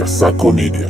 Kasako Media.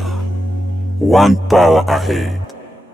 One power ahead.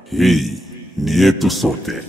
Hii ni yetu sote.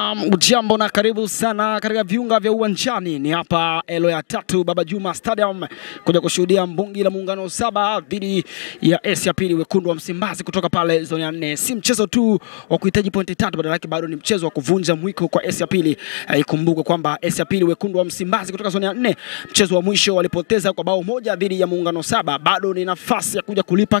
Ujambo na karibu sana katika viunga vya uwanjani. Ni hapa Eloya 3 Baba Juma Stadium kuja kushuhudia mbungi la muungano 7 dhidi ya S ya pili wekundu wa Msimbazi kutoka pale zone ya 4. Si mchezo tu wa kuhitaji pointi 3, badala yake bado ni mchezo wa kuvunja mwiko kwa S ya pili. Ikumbuke kwamba S ya pili wekundu wa Msimbazi kutoka zone ya 4, mchezo wa mwisho walipoteza kwa bao moja dhidi ya muungano 7. Bado ni nafasi ya kuja kulipa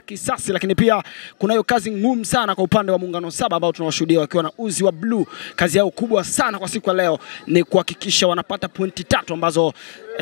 kisasi, lakini pia kunayo kazi ngumu sana kwa upande wa muungano 7 ambao tunawashuhudia wakiwa na uzi wa blue. Kazi yao kubwa sana kwa siku ya leo ni kuhakikisha wanapata pointi 3 ambazo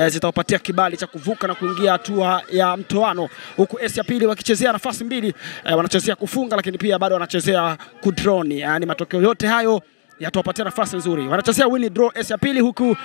zitawapatia kibali cha kuvuka na kuingia hatua ya mtoano, huku S ya pili wakichezea nafasi mbili, wanachezea kufunga lakini pia bado wanachezea kudroni. Yani matokeo yote hayo yatawapatia nafasi nzuri. Wanachezea win draw S ya pili, huku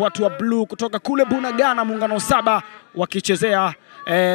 watu wa blue kutoka kule Bunagana muungano 7 wakichezea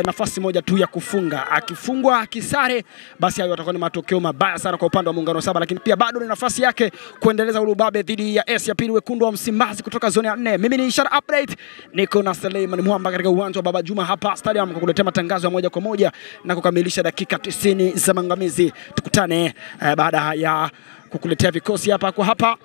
nafasi moja tu ya kufunga. Akifungwa akisare, basi hayo yatakuwa ni matokeo mabaya sana kwa upande wa muungano 7, lakini pia bado ni nafasi yake kuendeleza ulubabe dhidi ya S ya pili wekundu wa Msimbazi kutoka zone ya 4. Mimi ni Ishara Update, niko na Suleiman Mwamba katika uwanja wa Baba Juma hapa stadium kukuletea matangazo ya moja kwa moja na kukamilisha dakika 90 za mangamizi. Tukutane baada ya kukuletea vikosi hapa kwa hapa.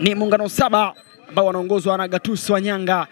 Ni muungano 7 ambao wanaongozwa na Gatus Wanyanga.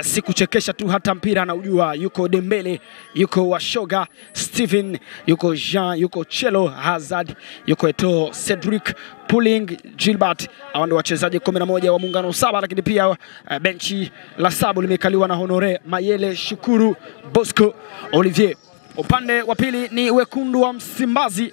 Si kuchekesha tu, hata mpira anaujua. Yuko Dembele, yuko Washoga, Steven, yuko Jean, yuko Chelo, Hazard, yuko Eto, Cedric, Pulling, Gilbert. Hao ndio wachezaji 11 wa muungano 7, lakini pia benchi la 7 limekaliwa na Honore, Mayele, Shukuru, Bosco, Olivier. Upande wa pili ni wekundu wa Msimbazi,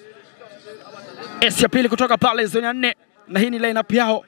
S ya pili kutoka pale zone ya 4, na hii ni lineup yao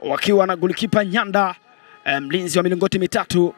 wakiwa na golikipa Nyanda, mlinzi wa milingoti mitatu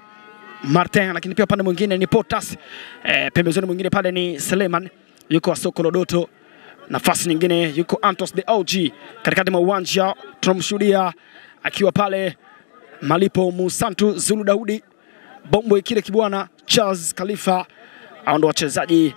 Martin, lakini pia upande mwingine ni Potas, pembezoni mwingine pale ni Suleiman, yuko Sokolo Doto, nafasi nyingine yuko Antos the OG. Katikati mwa uwanja tunamshuhudia akiwa pale Malipo Musantu, Zulu Daudi, Bombo Ikile Kibwana, Charles Khalifa. Hao ndio wachezaji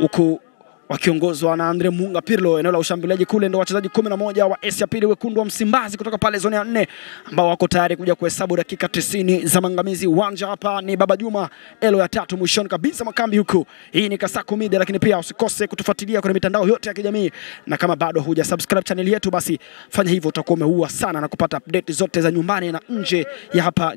huku wakiongozwa na Andre Munga Pirlo. Eneo la ushambuliaji kule ndio wachezaji 11 wa S ya pili wekundu wa Msimbazi kutoka pale zone ya 4 ambao wako tayari kuja kuhesabu dakika 90 za mangamizi. Uwanja hapa ni Baba Juma, Eloya 3 mwishoni kabisa makambi huku. Hii ni Kasako Media, lakini pia usikose kutufuatilia kwenye mitandao yote ya kijamii, na kama bado huja subscribe channel yetu basi fanya hivyo, utakuwa umeua sana na kupata update zote za nyumbani na nje ya hapa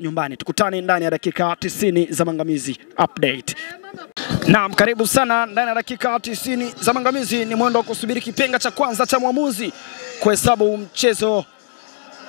nyumbani. Tukutane ndani ya dakika 90 za mangamizi update. Naam, karibu sana ndani ya dakika 90 za mangamizi. Ni mwendo wa kusubiri kipenga cha kwanza cha mwamuzi kuhesabu mchezo.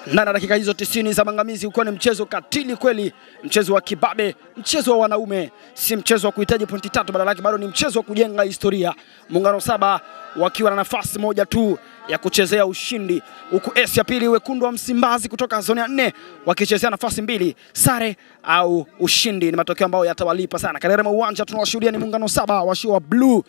Ndani ya dakika hizo 90 za mangamizi uko ni mchezo katili kweli, mchezo wa kibabe, mchezo wa wanaume, si mchezo wa kuhitaji pointi 3, badala yake bado ni mchezo wa kujenga historia. Muungano 7 wakiwa na nafasi moja tu ya kuchezea ushindi, huku S ya pili wekundu wa Msimbazi kutoka zone ya 4 wakichezea nafasi mbili, sare au ushindi. Ni matokeo ambayo yatawalipa sana. Katika uwanja tunawashuhudia ni muungano 7 washio wa blue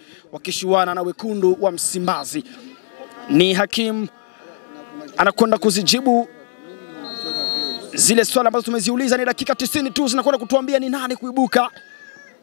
wakishuana na wekundu wa Msimbazi. Ni Hakim anakwenda kuzijibu zile swali ambazo tumeziuliza. Ni dakika 90 tu zinakwenda kutuambia ni nani kuibuka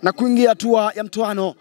na kuingia hatua ya mtoano.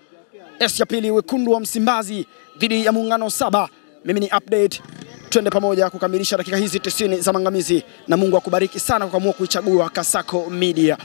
S ya pili wekundu wa Msimbazi dhidi ya muungano 7. Mimi ni Update, twende pamoja kukamilisha dakika hizi 90 za mangamizi, na Mungu akubariki sana kwa kuamua kuichagua Kasako Media.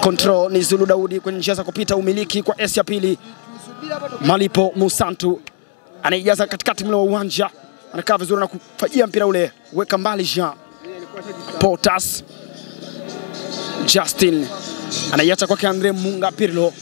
Control ni Zulu Daudi kwenye njia za kupita, umiliki kwa S ya pili. Malipo Musantu anaijaza katikati mle wa uwanja, anakaa vizuri na kufajia mpira ule, weka mbali Jean. Potas, Justin anaiacha kwake Andre Munga Pirlo,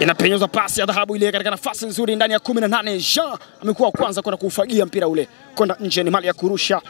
inapenyeza pasi ya dhahabu ile katika nafasi nzuri ndani ya 18. Jean amekuwa kwanza kwenda kufagia mpira ule kwenda nje, ni mali ya kurusha,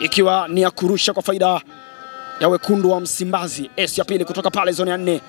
ikiwa ni ya kurusha kwa faida ya wekundu wa Msimbazi. S ya pili kutoka pale zone ya 4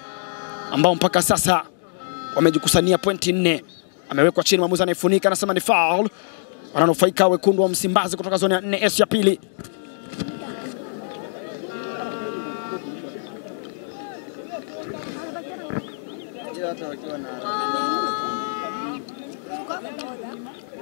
ambao mpaka sasa wamejikusania pointi 4. Amewekwa chini, mwamuzi anaifunika, anasema ni foul. Wananufaika wekundu wa Msimbazi kutoka zone ya 4, S ya pili.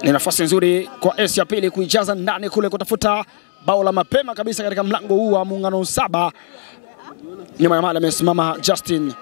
Ni nafasi nzuri kwa S ya pili kuijaza ndani kule kutafuta bao la mapema kabisa katika mlango huu wa muungano 7. Nyuma ya mali amesimama Justin.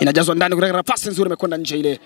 Inajazwa ndani kutoka nafasi nzuri, imekwenda nje ile.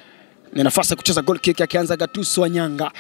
Ni nafasi ya kucheza goal kick akianza Gatuso Wanyanga.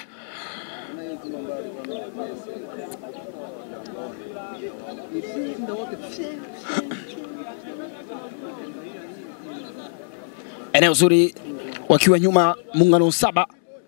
Eneo zuri wakiwa nyuma Muungano Saba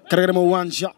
katika uwanja.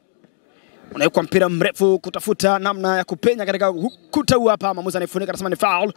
Unawekwa mpira mrefu kutafuta namna ya kupenya katika ukuta huu hapa. Mwamuzi anafunika anasema ni foul.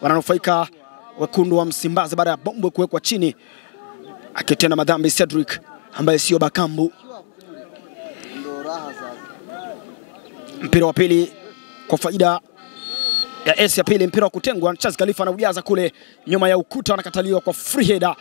Wananufaika wekundu wa Msimbazi baada ya bombo kuwekwa chini. Akitenda madhambi Cedric ambaye sio Bakambu. Mpira wa pili kwa faida ya S ya pili, mpira wa kutengwa. Charles Khalifa anaujaza kule nyuma ya ukuta, anakataliwa kwa free header.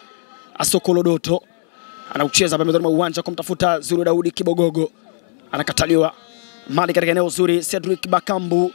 Asokolo Doto anaucheza pembezoni mwa uwanja kumtafuta Zulu Daudi Kibogogo, anakataliwa. Mali katika eneo zuri, Cedric Bakambu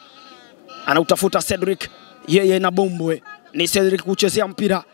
anautafuta Cedric, yeye na Bombwe. Ni Cedric kuchezea mpira,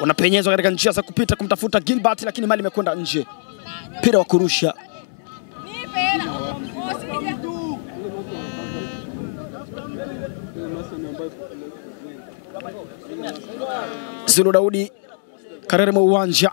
unapenyezwa katika njia za kupita kumtafuta Gilbert, lakini mali imekwenda nje. Mpira wa kurusha. Zulu Daudi karere mwa uwanja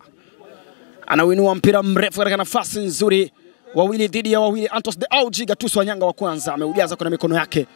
anauinua mpira mrefu katika nafasi nzuri, wawili dhidi ya wawili. Antos de Auji, Gatuso Wanyanga wa kwanza ameujaza kwa mikono yake.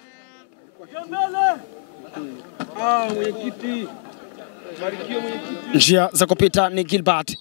Njia za kupita ni Gilbert.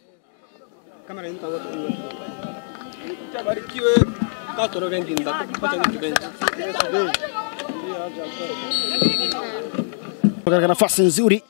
Katika nafasi nzuri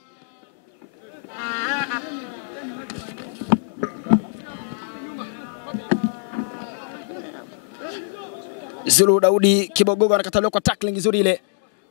Zulu Daudi Kibogogo anakataliwa kwa tackling nzuri ile.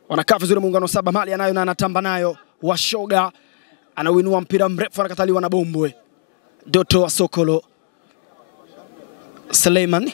Wanakaa vizuri Muungano Saba, mali anayo na anatamba nayo. Washoga anauinua mpira mrefu, anakataliwa na Bombwe. Doto wa Sokolo. Suleiman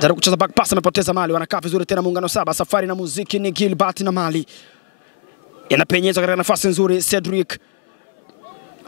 jaribu kucheza back pass, amepoteza mali. Wanakaa vizuri tena Muungano Saba, safari na muziki ni Gilbert na mali. Yanapenyezwa katika nafasi nzuri Cedric.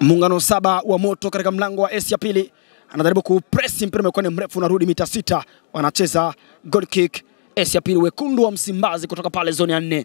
Muungano Saba wa moto katika mlango wa S ya pili. Anajaribu kupress, mpira umekuwa ni mrefu, unarudi mita 6. Wanacheza goal kick S ya pili, wekundu wa Msimbazi kutoka pale zone ya 4.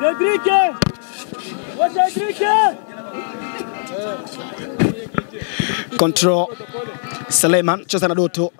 Cedric control Suleiman, cheza na Doto,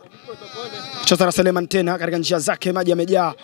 cheza na Suleiman tena katika njia zake, maji yamejaa.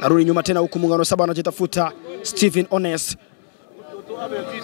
Narudi nyuma tena huku Muungano Saba anajitafuta Steven Ones,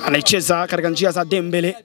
anaicheza katika njia za Dembele,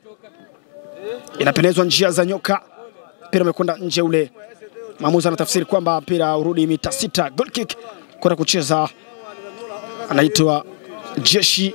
inapendezwa njia za nyoka, mpira umekwenda nje ule. Maamuzi anatafsiri kwamba mpira urudi mita 6. Goal kick kwenda kucheza anaitwa Jeshi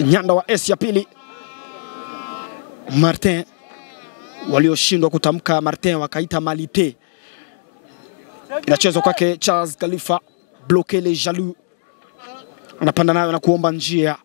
Nyanda wa S ya pili. Martin walioshindwa kutamka Martin wakaita Malite. Inachezwa kwake Charles Khalifa, bloquer les jaloux. Anapanda nayo na kuomba njia,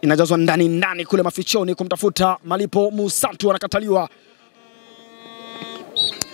inajazwa ndani kule mafichoni kumtafuta Malipo Musantu, anakataliwa.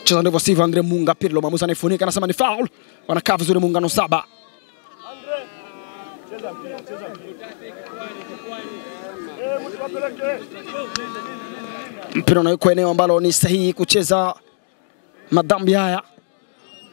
Cheza ndivyo sivyo Andre Munga Pirlo, maamuzi anafunika anasema ni foul. Wanakaa vizuri Muungano Saba. Mpira unawekwa eneo ambalo ni sahihi kucheza madhambi haya,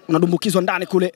unadumbukizwa ndani kule.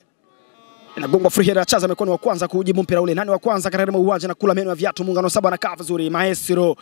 Inagongwa free header, Chaza mikono wa kwanza kujibu mpira ule. Nani wa kwanza katika uwanja na kula meno ya viatu? Muungano Saba anakaa vizuri. Maestro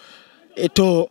Eto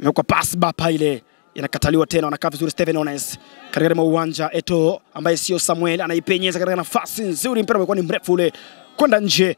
imekuwa pass bapa ile, inakataliwa tena. Anakaa vizuri Steven Ones katika uwanja. Eto ambaye sio Samuel anaipenyeza katika nafasi nzuri, mpira umekuwa ni mrefu ule kwenda nje.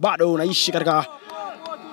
Bado unaishi katika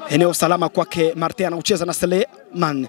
eneo salama kwake. Martin anacheza na Suleiman.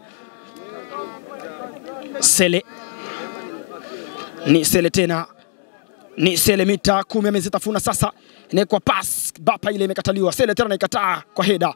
Sele ni Sele tena, ni Sele mita 10 amezitafuna sasa. Inawekwa pass bapa ile imekataliwa. Sele tena anaikataa kwa header.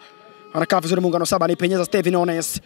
Anakaa vizuri Muungano Saba, anaipenyeza Steven Ones.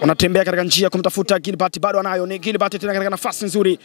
Wanatembea katika njia kumtafuta Gilbert, bado anayo. Ni Gilbert tena katika nafasi nzuri,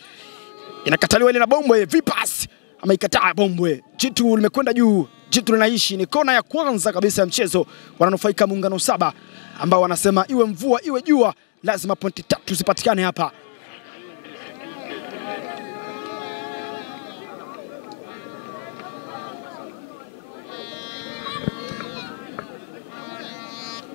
inakataliwa ile na Bombwe. Vipas ameikataa Bombwe. Jitu limekwenda juu, jitu linaishi. Ni kona ya kwanza kabisa ya mchezo, wananufaika Muungano Saba ambao wanasema iwe mvua iwe jua lazima pointi 3 zipatikane hapa.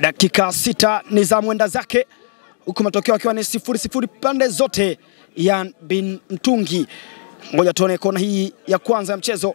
Dakika 6 ni za mwenda zake, huku matokeo akiwa ni 0-0 pande zote ya bin Mtungi. Ngoja tuone kona hii ya kwanza ya mchezo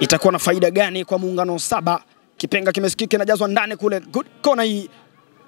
itakuwa na faida gani kwa Muungano Saba. Kipenga kimesikika, inajazwa ndani kule. Good corner hii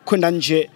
kwenda nje.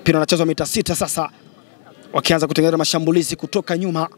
Mpira unachezwa mita 6 sasa. Wakianza kutengeneza mashambulizi kutoka nyuma.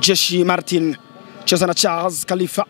Jeshi Martin cheza na Charles Khalifa.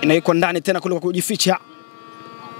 Inaikwa ndani tena kule kwa kujificha.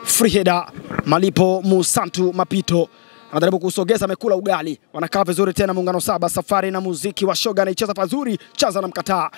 Free header Malipo Musantu Mapito anajaribu kusogeza, amekula ugali. Wanakaa vizuri tena Muungano Saba. Safari na Muziki wa Shoga anaicheza pazuri, Chaza na mkataa.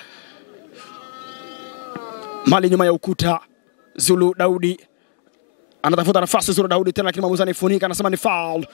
Mali nyuma ya ukuta. Zulu Daudi anatafuta nafasi. Zulu Daudi tena, lakini mwamuzi anifunika, anasema ni foul,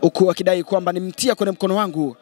huku akidai kwamba nimtia kwenye mkono wangu.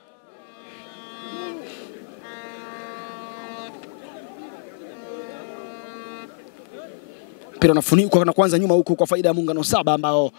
Mpira unafunikwa na kwanza nyuma huku kwa faida ya Muungano Saba, ambao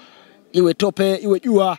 iwe tope iwe jua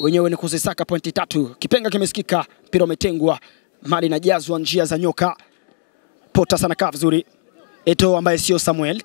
wenyewe ni kuzisaka pointi 3. Kipenga kimesikika, mpira umetengwa. Mali inajazwa njia za nyoka. Pota sana kaa vizuri. Eto ambaye sio Samuel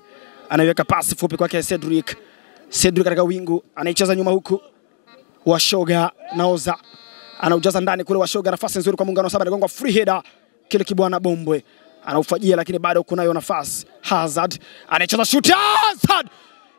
anaiweka pasi fupi kwake Cedric. Cedric katika wingu anaicheza nyuma huku. Washoga naoza anaujaza ndani kule. Washoga nafasi nzuri kwa Muungano Saba, anagonga free header. Kile kibwana Bombwe anaufajia, lakini bado kunayo nafasi. Hazard anaicheza shoot. Hazard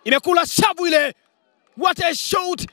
imekula shavu ile. What a shot!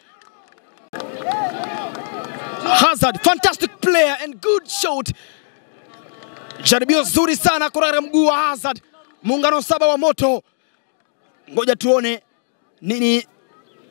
Hazard, fantastic player and good shot. Jaribio zuri sana kwa mguu wa Hazard. Muungano Saba wa moto. Ngoja tuone nini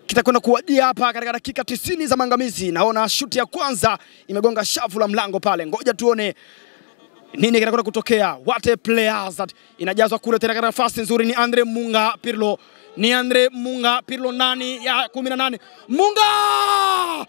kitakwenda kuwadia hapa katika dakika 90 za maangamizi. Naona shoot ya kwanza imegonga shavu la mlango pale. Ngoja tuone nini kitakwenda kutokea. What a player Hazard. Inajazwa kule tena katika nafasi nzuri, ni Andre Munga Pirlo. Ni Andre Munga Pirlo, nani ya 18. Munga!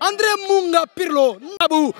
Andre Munga Pirlo Nabu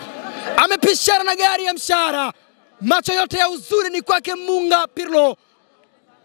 amepishana na gari ya mshahara. Macho yote ya uzuri ni kwake Munga Pirlo.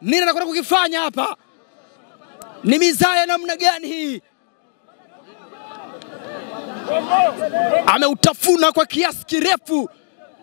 Nini anakwenda kukifanya hapa? Ni mizaya namna gani hii? Ameutafuna kwa kiasi kirefu,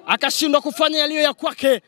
akashindwa kufanya yaliyo ya kwake.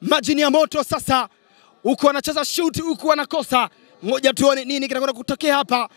Majini ya moto sasa. Huku anacheza shoot, huku anakosa. Ngoja tuone nini kitakwenda kutokea hapa.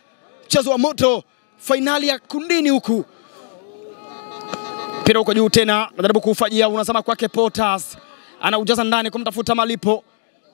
Mchezo wa moto, finali ya kundini huku. Mpira uko juu tena, anajaribu kufajia, unazama kwake Potas. Anaujaza ndani kumtafuta Malipo.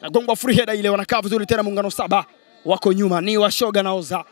Nagongwa free header ile, wanakaa vizuri tena Muungano Saba. Wako nyuma, ni Washoga naoza.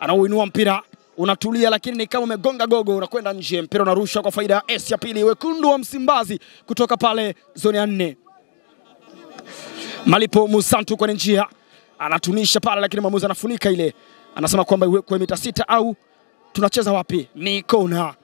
Anauinua mpira, unatulia lakini ni kama umegonga gogo, unakwenda nje. Mpira unarusha kwa faida ya S ya pili, Wekundu wa Msimbazi kutoka pale zone ya 4. Malipo Musantu kwenye njia anatunisha pale, lakini mwamuzi anafunika ile, anasema kwamba iwekwe mita 6 au tunacheza wapi? Ni kona.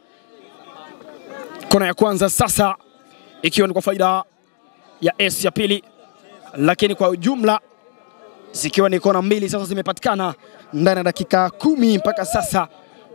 Kona ya kwanza sasa ikiwa ni kwa faida ya S ya pili, lakini kwa ujumla zikiwa ni kona 2 sasa zimepatikana ndani ya dakika 10 mpaka sasa.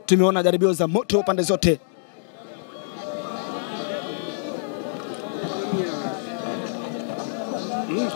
Tumeona jaribio za moto pande zote.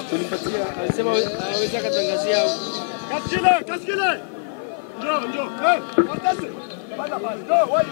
Tulipatia alisema aweza katangazia kaskile njoo fantastic njoo wapi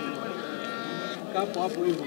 hapo hivyo.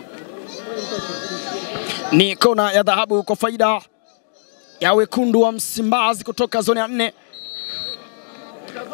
Ni kona ya dhahabu kwa faida ya Wekundu wa Msimbazi kutoka zone ya 4.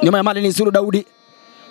Nyuma ya Mali ni Zulu Daudi.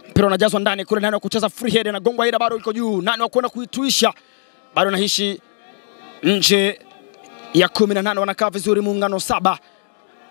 Mpira unajazwa ndani kule, nani wa kucheza free header na gongwa header, bado iko juu. Nani wa kwenda kuituisha? Bado naishi nje ya 18. Wanakaa vizuri Muungano Saba.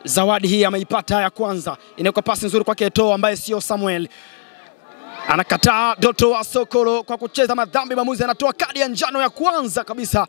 Zawadi hii ameipata ya kwanza. Inaweka pasi nzuri kwake Eto ambaye sio Samuel. Anakataa Doto wa Sokolo kwa kucheza madhambi. Maamuzi anatoa kadi ya njano ya kwanza kabisa.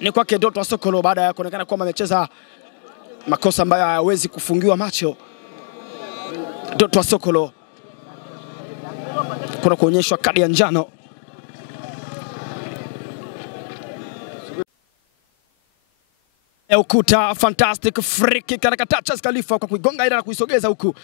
Ni kwake Doto wa Sokolo baada ya kuonekana kwamba amecheza makosa ambayo hayawezi kufungiwa macho. Doto wa Sokolo kuna kuonyeshwa kadi ya njano. Ukuta fantastic free kick katika Charles Khalifa kwa kuigonga ile na kuisogeza huku.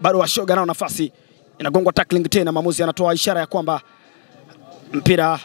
Bado Washoga nao nafasi. Inagongwa tackling tena, maamuzi anatoa ishara ya kwamba mpira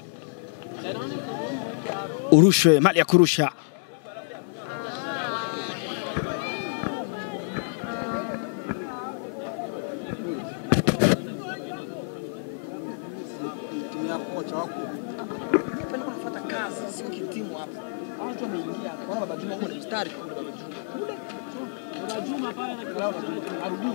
urushwe, mali ya kurusha.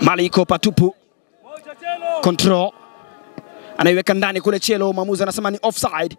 Mali iko patupu. Control anaiweka ndani kule Chelo, mwamuzi anasema ni offside.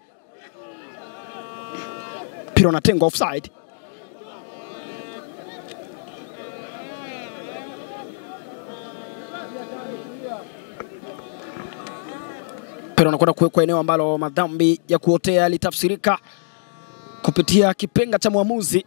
Mpira unatengwa offside. Mpira unakwenda kuwekwa eneo ambalo madhambi ya kuotea yalitafsirika kupitia kipenga cha mwamuzi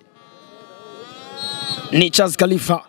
ni Charles Khalifa.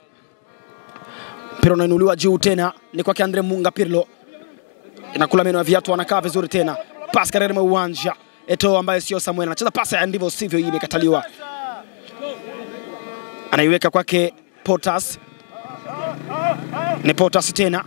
Mpira unainuliwa juu tena, ni kwake Andre Munga. Pirlo inakula meno ya viatu, anakaa vizuri tena. Pasi katika uwanja. Eto'o ambaye sio Samuel anacheza pasi ya ndivyo sivyo, hii imekataliwa. Anaiweka kwake Potas. Ni Potas tena.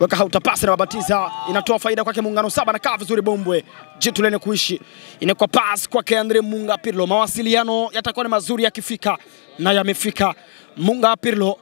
Weka hauta pasi na Babatiza, inatoa faida kwake Muungano Saba, anakaa vizuri Bombwe. Jitu lene kuishi. Inakuwa pass kwake Andre Munga. Pirlo, mawasiliano yatakuwa ni mazuri yakifika na yamefika. Munga Pirlo,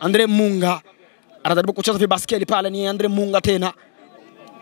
Andre Munga anajaribu kucheza vibaskeli pale, ni Andre Munga tena.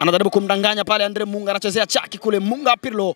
Anajaribu kumdanganya pale Andre Munga, anachezea chaki kule. Munga Pirlo,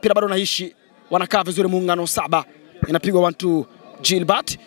pira bado naishi. Wanakaa vizuri Muungano Saba. Inapigwa 1-2 Gilbert.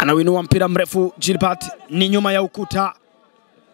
Anawinua mpira mrefu Gilbert, ni nyuma ya ukuta.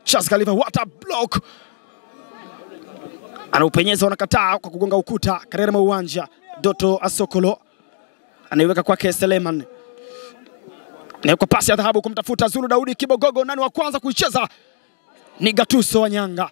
Charles Khalifa, what a block. Anaupenyeza, wanakataa kwa kugonga ukuta. Karere mwa uwanja. Doto Asokolo anaiweka kwake Seleman. Na kwa pasi ya dhahabu kumtafuta Zulu Daudi Kibogogo. Nani wa kwanza kuicheza? Ni Gatuso Wanyanga.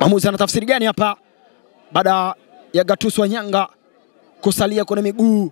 Mwamuzi anatafsiri gani hapa baada ya Gatuso Wanyanga kusalia kwenye miguu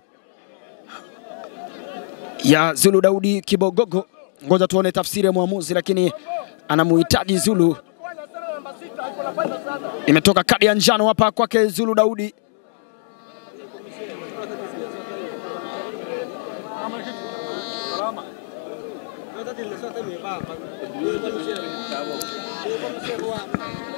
ya Zulu Daudi Kibogogo? Ngoja tuone tafsiri ya mwamuzi, lakini anamuhitaji Zulu. Imetoka kadi ya njano hapa kwake Zulu Daudi.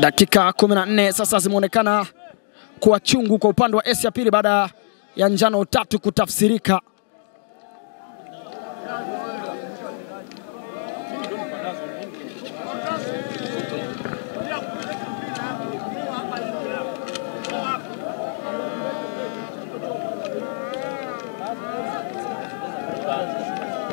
Dakika 14 sasa zimeonekana kuwa chungu kwa upande wa Asia pili baada ya njano 3 kutafsirika.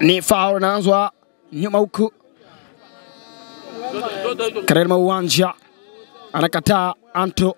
Ni foul inaanzwa nyuma huku. Karema uwanja anakataa Anto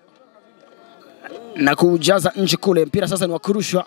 na kujaza nje kule. Mpira sasa ni wa kurushwa.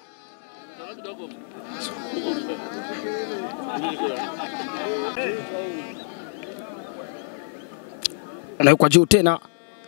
Anawekwa juu tena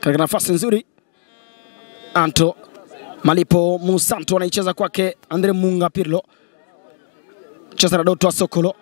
katika nafasi nzuri. Anto Malipo Musanto anaicheza kwake Andre Munga. Pirlo cheza na Doto Asokolo,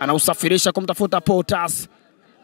anausafirisha kumtafuta Potas.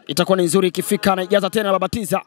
Itakuwa ni nzuri ikifika, anaijaza tena Babatiza.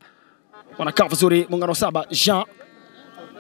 Wanakaa vizuri Muungano Saba. Jean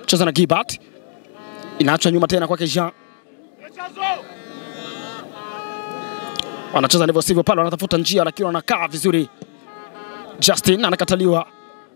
cheza na Gilbert, inaachwa nyuma tena kwake Jean. Wanacheza ndivyo sivyo pale, wanatafuta njia lakini wanakaa vizuri. Justin anakataliwa.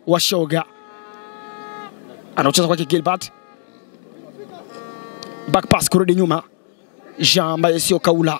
Washoga anacheza kwake Gilbert, back pass kurudi nyuma. Jean ambaye sio Kaula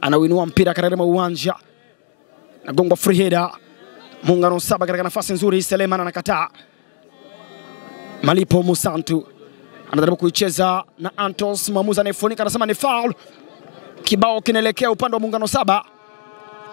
anawinua mpira katika uwanja, nagongwa free header. Muungano Saba katika nafasi nzuri. Seleman anakataa. Malipo Musantu anajaribu kuicheza na Antos. Mwamuzi anayefunika anasema ni foul. Kibao kinaelekea upande wa Muungano Saba,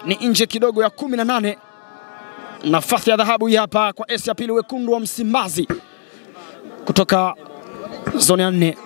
ni nje kidogo ya 18. Nafasi ya dhahabu hapa kwa Asia pili, wekundu wa Msimbazi kutoka zone ya 4.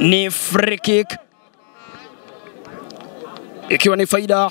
Ni free kick, ikiwa ni faida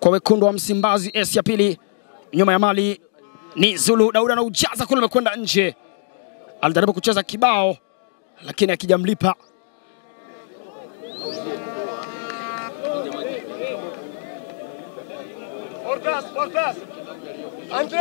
kwa wekundu wa Msimbazi. Asia pili nyuma ya mali ni Zulu Daudi, na ujaza kule umekwenda nje. Alijaribu kucheza kibao lakini akijamlipa. Portas. Andre.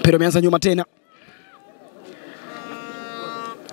Mpira umeanza nyuma tena.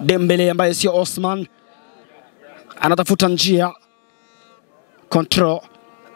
Dembele ambaye sio Osman anatafuta njia. Control.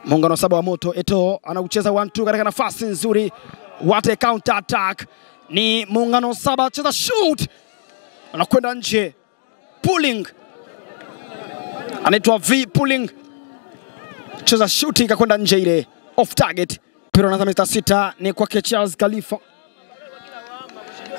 Muungano saba wa moto. Eto'o anaucheza 1-2 katika nafasi nzuri. What a counter attack. Ni muungano saba, cheza shoot. Anakwenda nje. Pulling. Anaitwa V pulling. Cheza shoot ikakwenda nje ile. Off target. Mpira unaanza mita 6 ni kwake Charles Khalifa.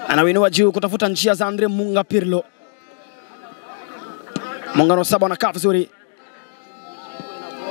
Anawinua juu kutafuta njia za Andre Munga Pirlo. Muungano saba anakaa vizuri.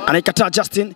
Anaikataa Justin.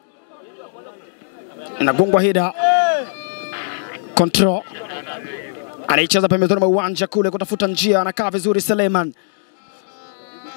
Inagongwa hida. Control. Anaicheza pembezoni mwa uwanja kule kutafuta njia, anakaa vizuri Seleman.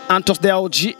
Antos Deauji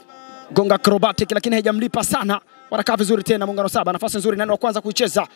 gonga acrobatic lakini haijamlipa sana. Wanakaa vizuri tena muungano saba, nafasi nzuri nani wa kwanza kuicheza.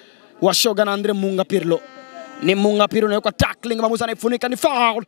Washoga na Andre Munga Pirlo. Ni Munga Pirlo anaweka tackling, maamuzi anaifunika, ni foul.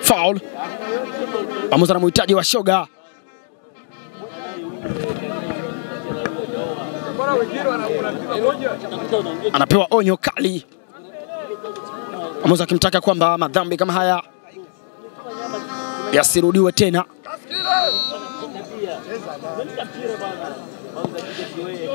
Foul. Maamuzi anamhitaji Washoga. Anapewa onyo kali. Maamuzi akimtaka kwamba madhambi kama haya yasirudiwe tena.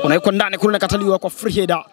Unawekwa ndani kule, nakataliwa kwa free header.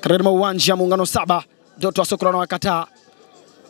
Katika uwanja muungano saba, Doto Asokolo anawakataa.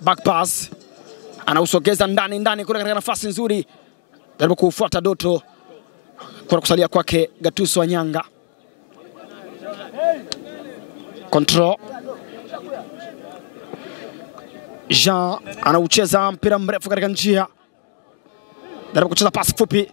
Back pass. Anausogeza ndani kule katika nafasi nzuri. Jaribu kufuata Doto. Kwa kusalia kwake Gatuso Wanyanga. Control. Jean anaucheza mpira mrefu katika njia. Jaribu kucheza pasi fupi.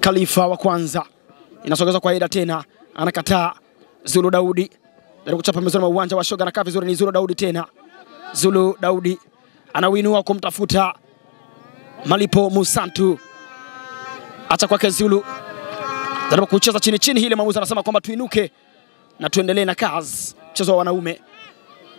Khalifa wa kwanza. Inasogezwa kwa Ida tena. Anakataa. Zulu Daudi. Jaribu kuchapa pembezoni mwa uwanja. Washoga anakaa vizuri, ni Zulu Daudi tena. Zulu Daudi anawinua kumtafuta Malipo Musantu. Acha kwake Zulu. Jaribu kucheza chini hile, maamuzi anasema kwamba tuinuke na tuendelee na kazi. Mchezo wa wanaume.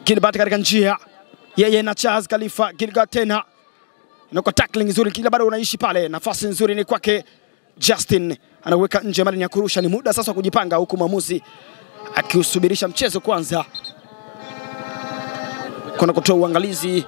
Gilbert katika njia. Yeye na Charles Khalifa. Gilbert tena. Inakuwa tackling nzuri, kila bado unaishi pale. Nafasi nzuri ni kwake Justin. Anaweka nje, mali ya kurusha. Ni muda sasa kujipanga, huku mwamuzi akiusubirisha mchezo kwanza. Kuna kutoa uangalizi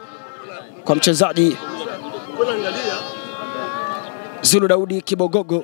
kwa mchezaji Zulu Daudi Kibogogo.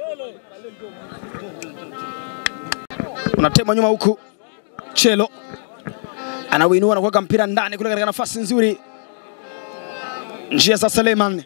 Unatema nyuma huku. Chelo anawinua na kuweka mpira ndani kule katika nafasi nzuri. Njia za Seleman.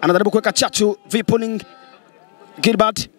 Anajaribu kuweka chachu. Vipuning. Gilbert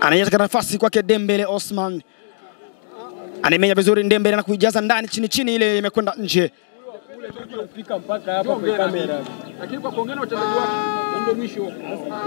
anayeka nafasi kwake Dembele Osman. Anemenya vizuri Dembele na kuijaza ndani chini ile imekwenda nje. Ufika mpaka hapa kwa kamera. Lakini kwa kuongea na wachezaji wake ndio mwisho.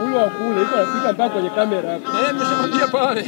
Ule wa kule iko anafika mpaka kwenye kamera hapo. Na yeye ameshapatia pale.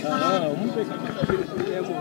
Umpe kabisa.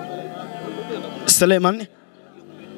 Seleman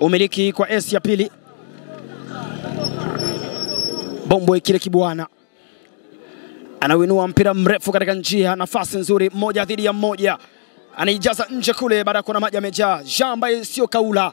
umiliki kwa S ya pili. Bombo kile Kibwana. Anawinua mpira mrefu katika njia, nafasi nzuri, moja dhidi ya moja. Anaijaza nje kule baada ya kuna maji yamejaa. Jean ambaye sio kaula.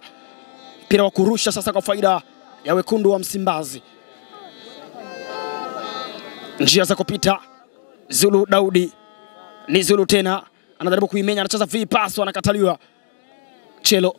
Mpira wa kurusha sasa kwa faida ya wekundu wa Msimbazi. Njia za kupita. Zulu Daudi. Ni Zulu tena. Anajaribu kuimenya, anacheza vipaso, anakataliwa. Chelo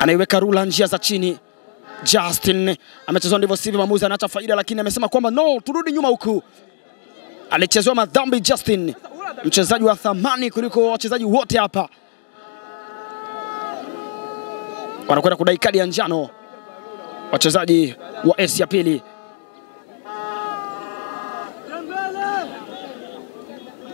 anaiweka rula njia za chini. Justin amechezwa ndivyo sivyo, maamuzi anaacha faida, lakini amesema kwamba no, turudi nyuma huku. Alichezewa madhambi Justin, mchezaji wa thamani kuliko wachezaji wote hapa. Wanakwenda kudai kadi ya njano wachezaji wa S ya pili.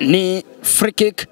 Ni free kick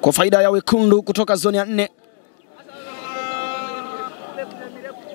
kwa faida ya wekundu kutoka zoni ya 4.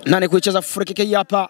Nani kuicheza free kick hii hapa,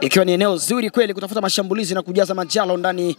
ikiwa ni eneo zuri kweli kutafuta mashambulizi na kujaza majalo ndani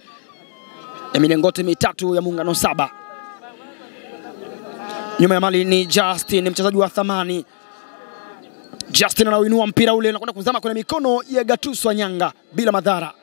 ya milingoti mitatu ya muungano saba. Nyuma ya mali ni Justin, mchezaji wa thamani. Justin anauinua mpira ule, unakwenda kuzama kwenye mikono ya Gatuso Wanyanga bila madhara.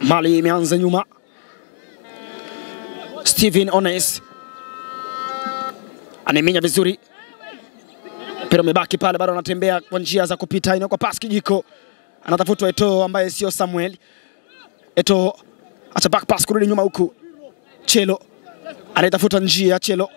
Mali imeanza nyuma. Steven Ones aneminya vizuri, mpira umebaki pale, bado anatembea kwa njia za kupita, ina kwa pass kijiko, anatafutwa Eto'o ambaye sio Samuel. Eto'o acha back pass kurudi nyuma huku, Chelo anatafuta njia, Chelo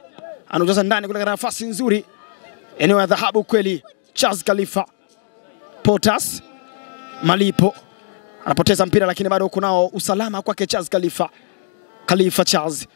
anajaza ndani kule, nafasi nzuri, eneo ya dhahabu kweli. Charles Khalifa Potas Malipo anapoteza mpira, lakini bado kunao usalama kwake Charles Khalifa Charles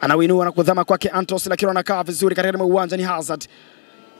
anawinua na kudhama kwake Antos, lakini anakaa vizuri katika uwanja. Ni Hazard,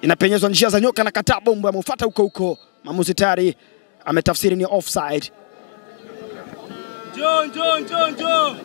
inapenyezwa njia za nyoka na kataa bomba, amefuata huko. Maamuzi tayari ametafsiri ni offside. John.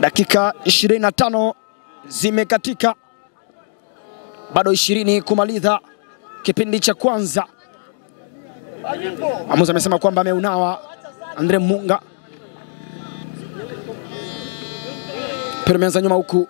Dakika 25 zimekatika, bado 20 kumaliza kipindi cha kwanza. Maamuzi amesema kwamba ameunawa Andre Munga. Pira meanza nyuma huku,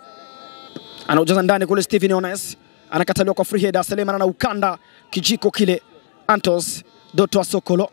anaujaza ndani kule. Steven Ones anakataliwa kwa free header. Seleman na ukanda kijiko kile. Antos Doto Asokolo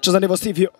cheza ndivyo sivyo,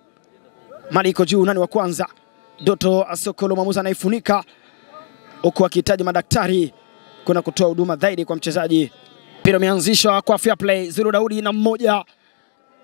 mali iko juu. Nani wa kwanza? Doto Asokolo. Maamuzi anaifunika huku akihitaji madaktari kuna kutoa huduma zaidi kwa mchezaji. Pira umeanzishwa kwa fair play. Zulu Daudi na mmoja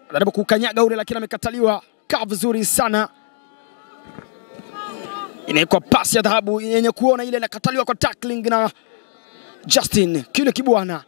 anajaribu kukanyaga ule, lakini amekataliwa. Kaa vizuri sana, inaikuwa pasi ya dhahabu yenye kuona ile, inakataliwa kwa tackling na Justin kile Kibwana.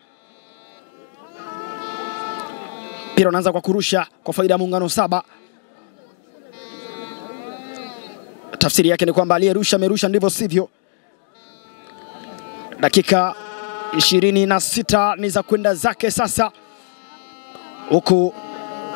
Pira anaanza kwa kurusha kwa faida ya Muungano Saba. Tafsiri yake ni kwamba aliyerusha amerusha ndivyo sivyo. Dakika 26 ni za kwenda zake sasa, huku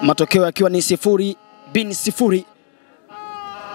matokeo yakiwa ni 0-0.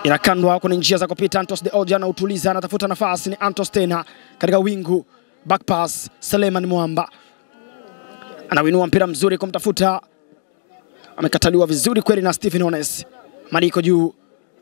Inakandwa kwenye njia za kupita. Antos de Oja na utuliza, anatafuta nafasi. Ni Antos tena katika wingu, back pass. Seleman Mwamba anawinua mpira mzuri kumtafuta, amekataliwa vizuri kweli na Steven Ones. Mali iko juu.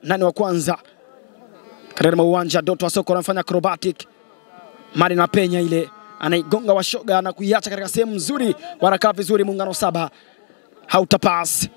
Nani wa kwanza katika uwanja? Doto Asoko anafanya acrobatic, mali na penya ile, anaigonga Washoga na kuiacha katika sehemu nzuri. Wanakaa vizuri Muungano Saba. Hautapass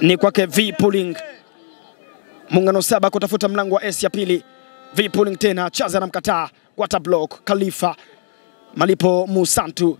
ni kwake V Pulling. Muungano Saba kutafuta mlango wa S ya pili. V Pulling tena, Chaza anamkataa. Water block. Khalifa Malipo Musantu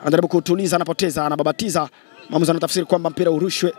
anajaribu kutuliza, anapoteza, anababatiza. Maamuzi anatafsiri kwamba mpira urushwe,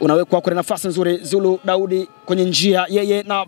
unawekwa kwenye nafasi nzuri. Zulu Daudi kwenye njia, yeye na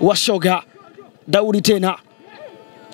Washoga. Daudi tena,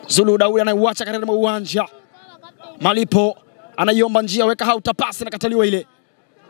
Zulu Daudi anaiacha katika uwanja. Malipo anaiomba njia, weka hautapasi, na kataliwa ile.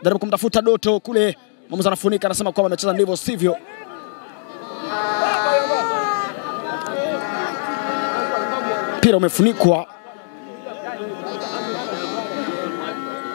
Jaribu kumtafuta Doto kule, maamuzi anafunika, anasema kwamba amecheza ndivyo sivyo. Mpira umefunikwa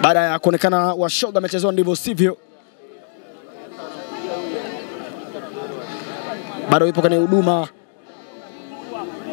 baada ya kuonekana Washoga amechezwa ndivyo sivyo. Bado ipo kwenye huduma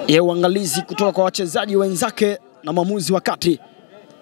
ya uangalizi kutoka kwa wachezaji wenzake na mwamuzi wakati.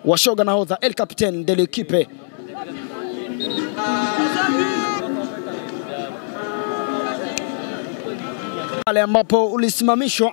Washoga nahodha El Capitaine de l'Equipe. Pale ambapo ulisimamishwa,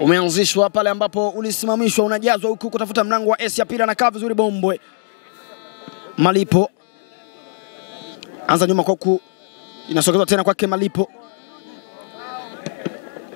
umeanzishwa pale ambapo ulisimamishwa, unajazwa huku kutafuta mlango wa S ya pili. Anakaa vizuri Bombwe. Malipo anza nyuma kwa huku, inasogezwa tena kwake Malipo,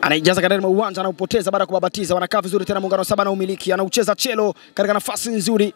anaijaza katika uwanja, anaupoteza baada ya kubabatiza. Wanakaa vizuri tena Muungano Saba na umiliki, anaucheza Chelo katika nafasi nzuri,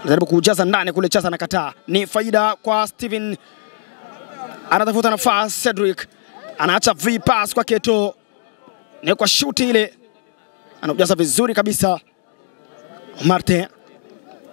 anajaribu kujaza ndani kule. Chaza anakataa, ni faida kwa Steven, anatafuta nafasi. Cedric anaacha V pass kwa Keto, ni kwa shoot ile, anaujaza vizuri kabisa. Martin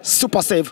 super save.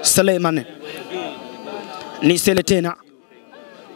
Seleman ni Sele tena,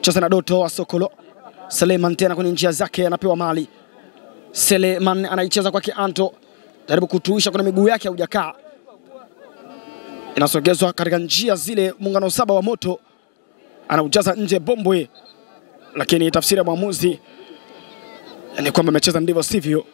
cheza na Doto Asokolo. Seleman tena kwenye njia zake, anapewa mali. Seleman anaicheza kwake Anto, jaribu kutuisha kwenye miguu yake, haujakaa, inasogezwa katika njia zile. Muungano Saba wa moto anaujaza nje Bombwe, lakini tafsiri ya mwamuzi ni kwamba amecheza ndivyo sivyo.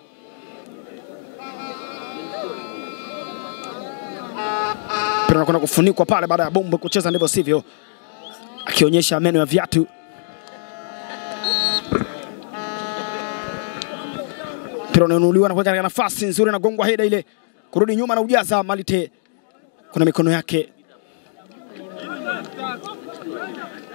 Pira anakwenda kufunikwa pale baada ya Bombwe kucheza ndivyo sivyo, akionyesha meno ya viatu. Mpira unanunuliwa na kuweka katika nafasi nzuri na gongwa heda ile. Kurudi nyuma na ujaza Malite. Kuna mikono yake.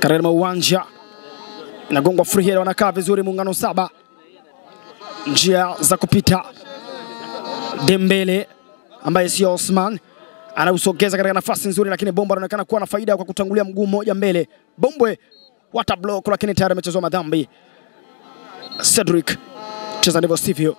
Katika uwanja inagongwa free header, wanakaa vizuri Muungano Saba. Njia za kupita. Dembele ambaye sio Osman anausogeza katika nafasi nzuri, lakini Bombo anaonekana kuwa na faida kwa kutangulia mguu mmoja mbele. Bombwe wata block, lakini tayari amechezwa madhambi. Cedric cheza ndivyo sivyo.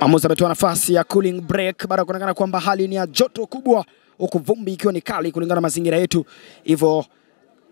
Amuza ametoa nafasi ya cooling break baada ya kuonekana kwamba hali ni ya joto kubwa huku vumbi ikiwa ni kali kulingana na mazingira yetu. Hivyo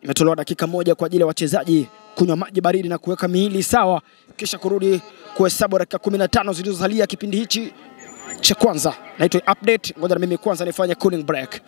imetolewa dakika moja kwa ajili ya wachezaji kunywa maji baridi na kuweka miili sawa, kisha kurudi kuhesabu dakika 15 zilizosalia kipindi hichi cha kwanza. Naitwa update, ngoja na mimi kwanza nifanye cooling break.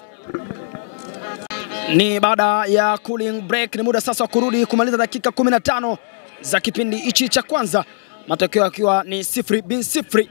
Ni baada ya cooling break, ni muda sasa wa kurudi kumaliza dakika 15 za kipindi hichi cha kwanza. Matokeo yakiwa ni 0-0.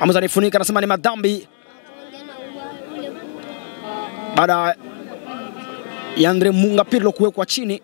Amuza nifunika, anasema ni madhambi baada ya Andre Munga Pirlo kuwekwa chini.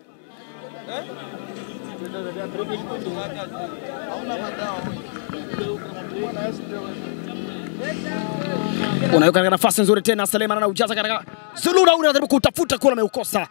Unaweka katika nafasi nzuri tena, Suleiman anaujaza katika Zulura, unajaribu kutafuta kula, ameukosa.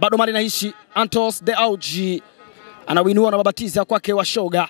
Bado mali naishi. Antos de Auji anawinua na babatiza kwake Washoga,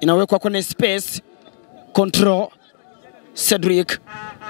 inawekwa kwenye space. Control Cedric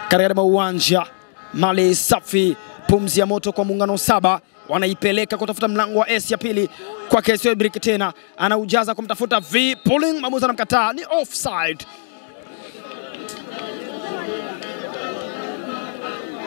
katika uwanja, mali safi, pumzi ya moto kwa Muungano Saba. Wanaipeleka kutafuta mlango wa S ya pili kwake Cedric, tena anaujaza kumtafuta V pulling, maamuzi anamkataa, ni offside.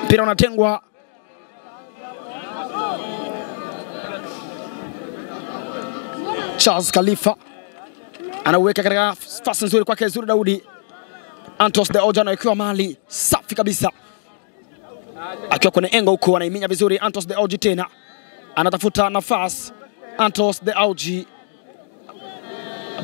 Mpira unatengwa. Charles Khalifa anauweka katika nafasi nzuri kwake Zuri Daudi. Antos de Oja anawekewa mali safi kabisa, akiwa kwenye engo huko, anaiminya vizuri. Antos de Oji tena anatafuta nafasi. Antos de Oji,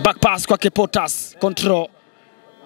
back pass kwake Potas. Control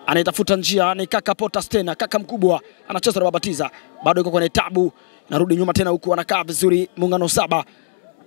anaitafuta njia, ni kaka Potas tena, kaka mkubwa anacheza na babatiza, bado yuko kwenye tabu. Narudi nyuma tena huku, anakaa vizuri Muungano Saba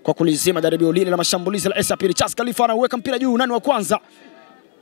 kwa kulizima jaribio lile la mashambulizi la S pili. Charles Khalifa anaweka mpira juu, nani wa kwanza?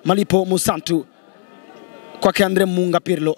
Malipo Musantu kwake Andre Munga Pirlo,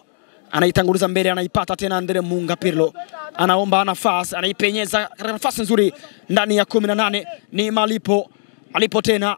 anaitanguliza mbele, anaipata tena Andre Munga Pirlo, anaomba nafasi, anaipenyeza katika nafasi nzuri ndani ya 18. Ni Malipo tena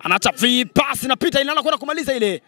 anaacha vipasi na pita, inaanza kwenda kumaliza ile.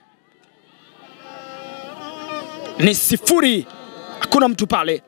Ni 0, hakuna mtu pale.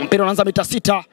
Mpira unaanza mita 6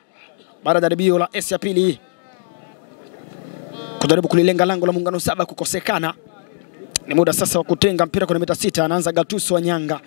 baada ya jaribio la S ya pili kujaribu kulilenga lango la Muungano Saba kukosekana. Ni muda sasa wa kutenga mpira kwenye mita 6. Anaanza Gatuso Wanyanga,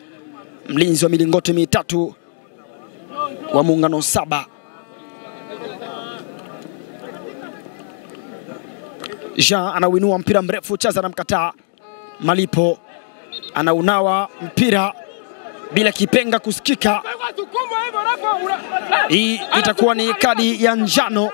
mlinzi wa milingoti mitatu wa Muungano Saba. Jean anawinua mpira mrefu, Chaza na mkataa. Malipo anaunawa mpira bila kipenga kusikika. Hii itakuwa ni kadi ya njano.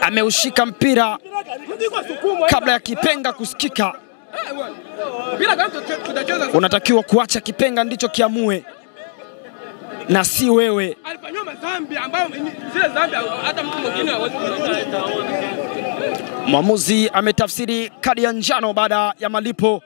Ameushika mpira kabla ya kipenga kusikika. Unatakiwa kuacha kipenga ndicho kiamue na si wewe. Mwamuzi ametafsiri kadi ya njano baada ya Malipo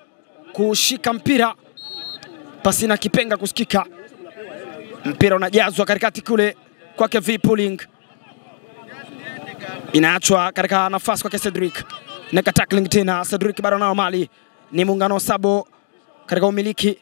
kushika mpira pasina kipenga kusikika. Mpira unajazwa katikati kule kwake V pulling, inaachwa katika nafasi kwake Cedric. Neka tackling tena, Cedric bado nao mali. Ni Muungano Saba katika umiliki.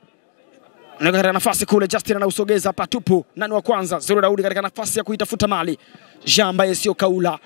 Neka katika nafasi kule, Justin anausogeza patupu. Nani wa kwanza? Zuri Daudi katika nafasi ya kuitafuta mali. Jean ambaye sio kaula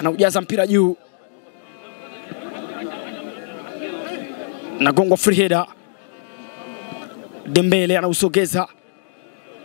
anaujaza mpira juu, nagongwa free header. Dembele anausogeza,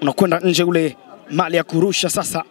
unakwenda nje ule, mali ya kurusha sasa.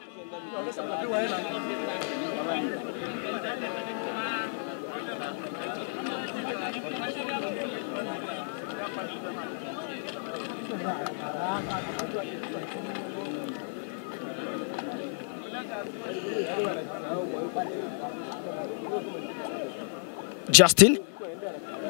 Justin,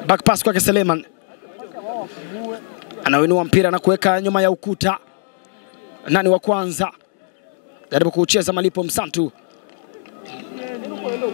back pass kwake Suleiman, anawinua mpira na kuweka nyuma ya ukuta. nani wa kwanza. Jaribu kucheza Malipo Msantu.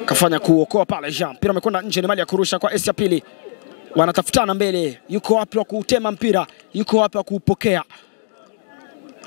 Kafanya kuokoa pale Jean. Mpira umekwenda nje, ni mali ya kurusha kwa S ya pili. Wanatafutana mbele. Yuko wapi wa kuutema mpira? Yuko wapi wa kuupokea?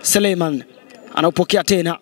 Suleiman anaupokea tena.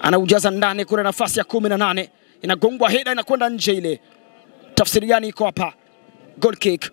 Anaujaza ndani kule, nafasi ya 18. Inagongwa heda, inakwenda nje ile. Tafsiri gani iko hapa? Goal kick.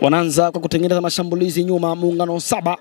Wanaanza kwa kutengeneza mashambulizi nyuma, Muungano 7.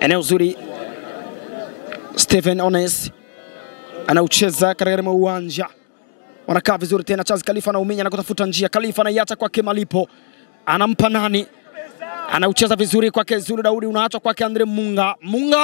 Eneo zuri. Stephen Ones anaucheza katika uwanja. Wanakaa vizuri tena. Charles Khalifa anauminya na kutafuta njia. Khalifa anaiacha kwake Malipo. Anampa nani? Anaucheza vizuri kwake Zulu Daudi, unaachwa kwake Andre Munga. Munga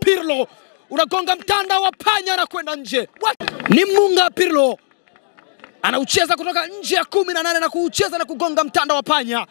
Pirlo unagonga mtanda wa panya na kwenda nje. Ni Munga Pirlo anaucheza kutoka nje ya 18 na kuucheza na kugonga mtanda wa panya.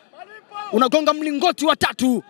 Unagonga mlingoti wa 3.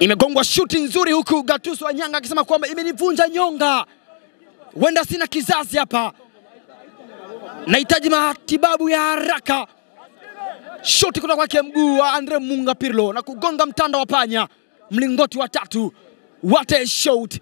Imegongwa shuti nzuri huku Gatuso Wanyanga akisema kwamba imenivunja nyonga. Wenda sina kizazi hapa. Nahitaji matibabu ya haraka. Shuti kutoka kwake mguu wa Andre Munga Pirlo na kugonga mtanda wa panya. Mlingoti wa 3. What a shot.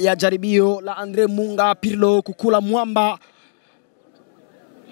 Ya jaribio la Andre Munga Pirlo kukula mwamba.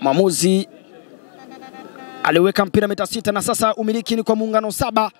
Maamuzi aliweka mpira mita 6 na sasa umiliki ni kwa Muungano 7.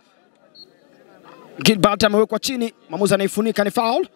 Gilbert amewekwa chini, maamuzi anaifunika, ni foul.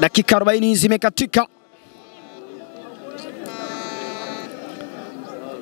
Dakika 40 zimekatika.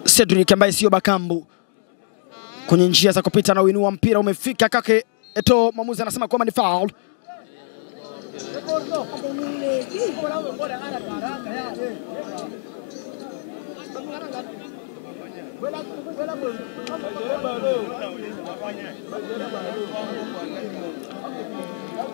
Cedric ambaye sio Bakambu kwenye njia za kupita na uinua mpira umefika kake Eto, maamuzi anasema kwamba ni foul.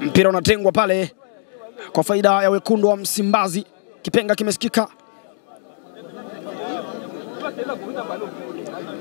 Mpira unatengwa pale kwa faida ya wekundu wa Msimbazi. Kipenga kimesikika.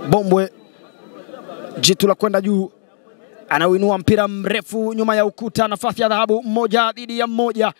Bombwe jitu la kwenda juu. Anauinua mpira mrefu nyuma ya ukuta, nafasi ya dhahabu 1 dhidi ya 1.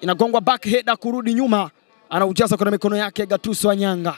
Inagongwa back header kurudi nyuma. Anaujaza kwa mikono yake Gatuso Wanyanga.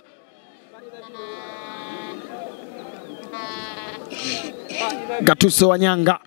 Gatuso Wanyanga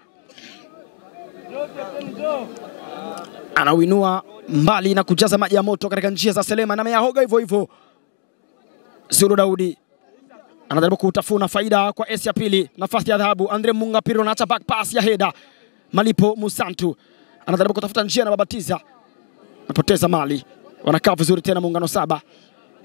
anauinua mbali na kujaza maji ya moto katika njia za Selema na ameyahoga hivyo hivyo. Zulu Daudi anajaribu kutafuna faida kwa S ya pili, nafasi ya dhahabu. Andre Munga Pirlo anaacha back pass ya heda. Malipo Msantu anajaribu kutafuta njia na babatiza. Anapoteza mali. Wanakaa vizuri tena Muungano 7.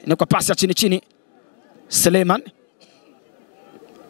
Ni kwa pasi ya chini chini. Suleiman.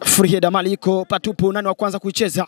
Free header, mali iko patupu, nani wa kwanza kuicheza?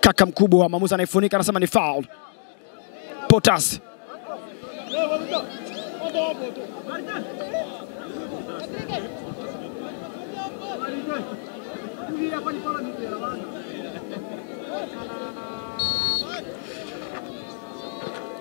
Kaka mkubwa, maamuzi anaifunika, anasema ni foul. Potas.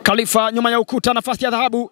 Khalifa nyuma ya ukuta, nafasi ya dhahabu.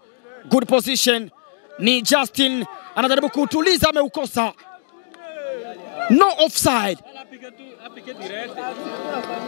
Good position. Ni Justin anajaribu kuutuliza, ameukosa. No offside.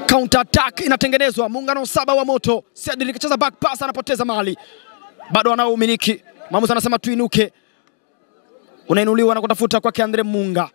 Counter attack inatengenezwa. Muungano 7 wa moto. Cedric cheza back pass, anapoteza mali. Bado anao umiliki. Maamuzi anasema tuinuke. Unainuliwa na kutafuta kwake Andre Munga.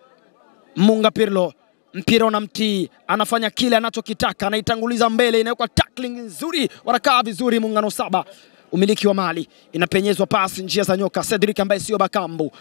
Munga Pirlo. Mpira unamtii. Anafanya kile anachokitaka. Anaitanguliza mbele, inawekwa tackling nzuri. Wanakaa vizuri Muungano 7. Umiliki wa mali. Inapenyezwa pasi njia za nyoka. Cedric ambaye sio Bakambu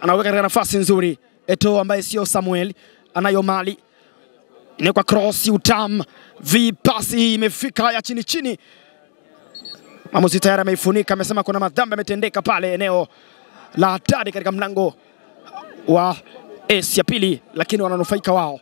anaweka katika nafasi nzuri. Eto ambaye sio Samuel anayo mali. Inawekwa cross utam. Vipasi imefika ya chini chini. Maamuzi tayari ameifunika, amesema kuna madhambi yametendeka pale eneo la hatari katika mlango wa S ya pili, lakini wananufaika wao.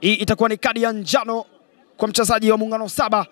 Hii itakuwa ni kadi ya njano kwa mchezaji wa Muungano 7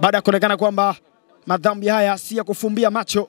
baada ya kuonekana kwamba madhambi haya si ya kufumbia macho.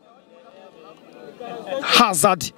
Hazard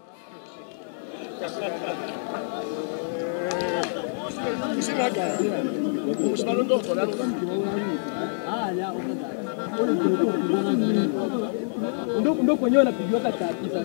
Ndio kwenyewe anapigiwa kata sasa.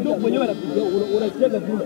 Ndio kwenyewe anapigiwa unacheza bila.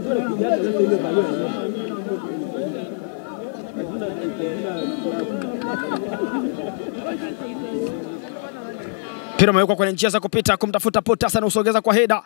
Ndio anapigiwa sasa ile balio. Mpira umewekwa kwenye njia za kupita kumtafuta Potas, anausogeza kwa Heda.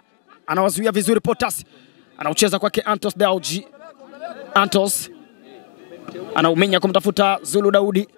Anawazuia vizuri Potas. Anaucheza kwake Antos Dauji. Antos anaumenya kumtafuta Zulu Daudi.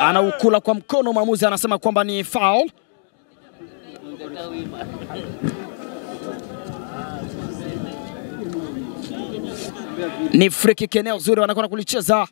Anaukula kwa mkono, mwamuzi anasema kwamba ni foul. Ni free kick, eneo zuri wanakwenda kulicheza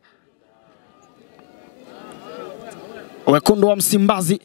wekundu wa Msimbazi.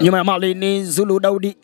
Nyuma ya mali ni Zulu Daudi.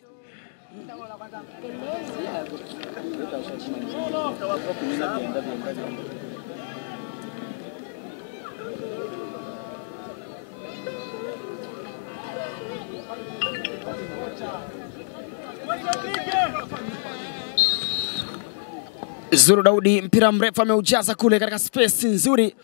Zulu Daudi, mpira mrefu ameujaza kule katika space nzuri.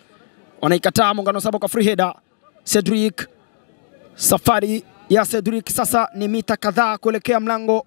Wanaikataa Muungano Saba kwa free header. Cedric, safari ya Cedric sasa ni mita kadhaa kuelekea mlango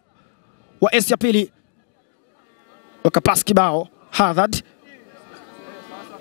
wa S ya pili. Wakapasi kibao. Hazard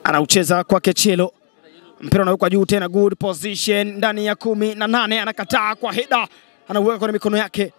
anaucheza kwa Kechelo. Mpira unawekwa juu tena, good position ndani ya 18, anakataa kwa header. Anauweka kwenye mikono yake.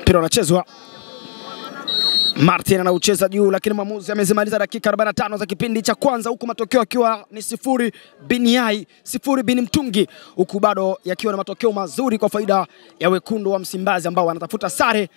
Mpira unachezwa. Martin anaucheza juu, lakini mwamuzi amezimaliza dakika 45 za kipindi cha kwanza, huku matokeo yakiwa ni 0 bin Yai, 0 bin Mtungi, huku bado yakiwa na matokeo mazuri kwa faida ya wekundu wa Msimbazi ambao wanatafuta sare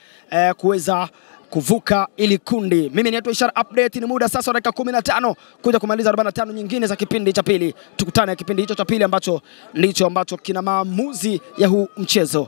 kuweza kuvuka ili kundi. Mimi naitwa Ishara Update, ni muda sasa wa dakika 15 kuja kumaliza 45 nyingine za kipindi cha pili. Tukutane kipindi hicho cha pili ambacho ndicho ambacho kina maamuzi ya huu mchezo.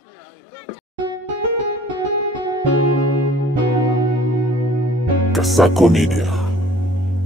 Kasako Media,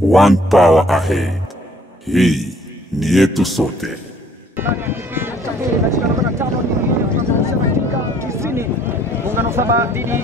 one power ahead. Hii ni yetu sote. Muungano Saba dhidi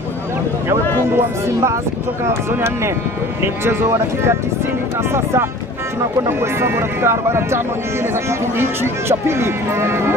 ya wekundu wa Msimbazi kutoka zoni ya 4. Ni mchezo wa dakika 90 na sasa tunakwenda kuhesabu dakika 45 nyingine za kipindi hichi cha pili.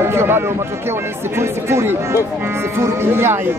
Ikiwa bado matokeo ni 0 bin Yai.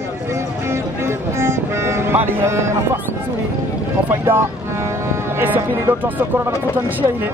Mali ya nafasi nzuri kwa faida ya pili. Doto Sokora anakuta njia ile.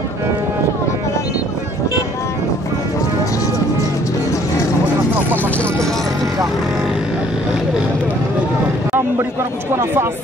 Ambri kwa kuchukua nafasi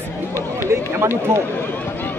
ya Manipo.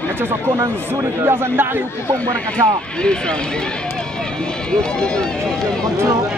Inachezwa kona nzuri kujaza ndani, huku Bombo anakataa. Control.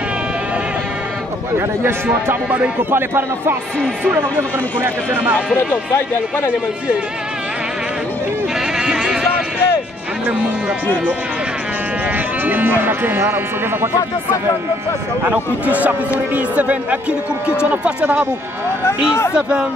Yanarejeshwa, Tabu bado iko pale pale, nafasi nzuri anaongeza kwa mikono yake tena na kuna offside alikuwa ananyamazia ile. Andre Munga Pirlo. Ni Munga tena anausogeza kwa D7. Anaupitisha vizuri D7, akili kumkichwa, nafasi ya dhahabu. D7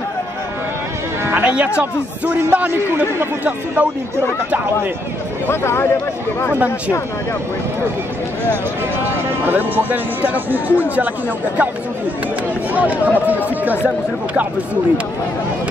anaiacha vizuri ndani kule kutafuta Daudi, mpira unakataa ule. Kwenda nje. Anajaribu kuangalia, nitaka kukunja lakini haujakaa vizuri kama vile fikra zangu zilivyokaa vizuri.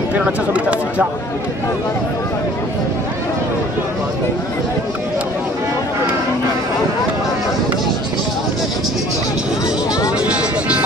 Mpira unachezwa mita 6.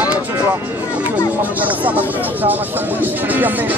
Anachezwa ukiwa nyuma Muungano Saba kutafuta mashambulizi kuelekea mbele.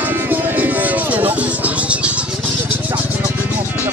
Chelo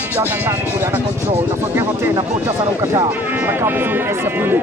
kujaza ndani kule, ana control, nafogeza tena, Potas anaukataa, anakaa vizuri S ya pili.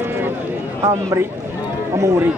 Amuri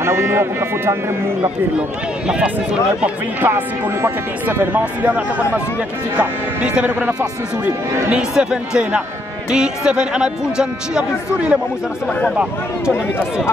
anawinua kutafuta Andre Munga Pirlo, nafasi nzuri kwa free pass kwa kwake D7. Mawasiliano yatakuwa ni mazuri yakifika. D7 kuna nafasi nzuri, D7 tena, D7 anapunja njia vizuri ile, mwamuzi anasema kwamba twende mita 6.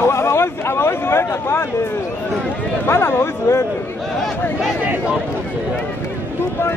Hawawezi weka pale. Bala hawawezi weka.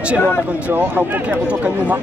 Chelo ana control, anaupokea kutoka nyuma.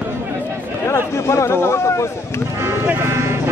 Yana fikiri pale wanaweza kosa.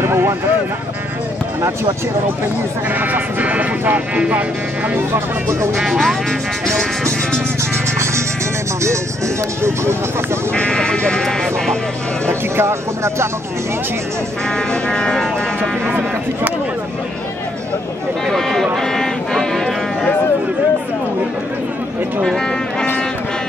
Ndio uwanja tena. Anaachiwa Chelo na upenyeza katika nafasi nzuri kunafuta Kumbani. Kama kuna kuweka wingi. Nafasi ya kuingia mita 7. Dakika 15 kipindi hichi.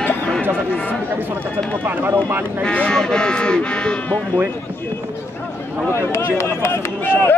Katika Anajaza vizuri kabisa anakataliwa pale. Bado Mali na hiyo ndio nzuri. Bombwe. Anaweka nje nafasi ya kurusha.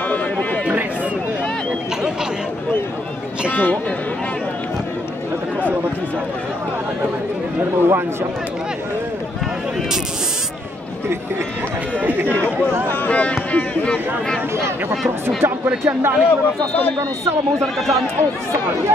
Bado anajaribu kupress. Cheto. Ndio batiza. Ndio uwanja. Kwa cross utam kuelekea ndani kwa nafasi kwa Muungano Saba. Mauza anakataa, ni offside.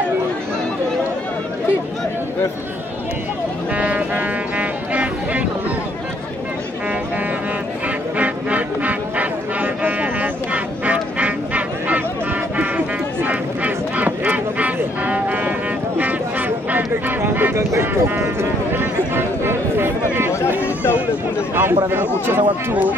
Ambra ndio kucheza watu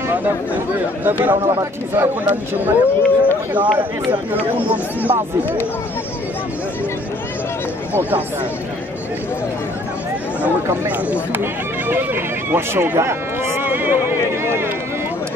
mpira unabatiza kwenda nje ni ya AS Wekundu wa Msimbazi. Potas anaweka mbele vizuri wa Shoga.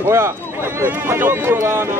Oya, ndio bana.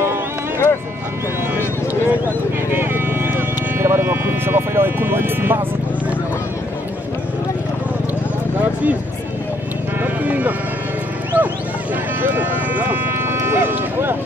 Mpira bado unakurusha kwa faida ya Wekundu wa Msimbazi.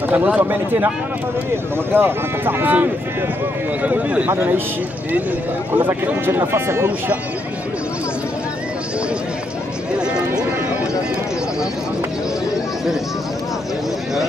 Atangulizwa mbele tena. Anakataa vizuri. Bado anaishi. Kuna zake nje nafasi ya kurusha.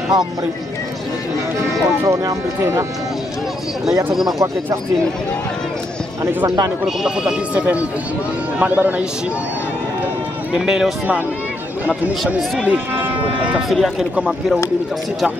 Amri. Control ni Amri tena. Anaiacha nyuma kwake Justin. Anacheza ndani kule kumtafuta D7. Mali bado anaishi. Dembele Osman anatunisha misuli. Tafsiri yake ni kama mpira urudi mita 6.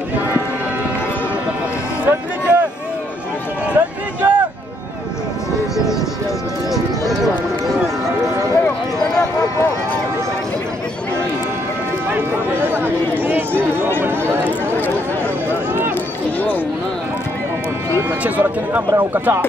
Mchezo lakini Ambra na ukataa.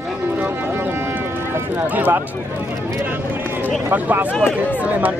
Hibat back pass kwa Suleiman.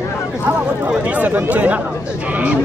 D7 tena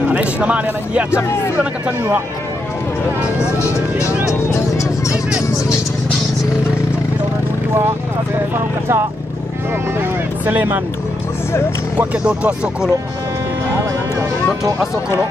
anaishi na Mali, anajiacha vizuri, anakataliwa. Unanuliwa sasa, ukataa. Suleiman kwake Doto Asokolo. Doto Asokolo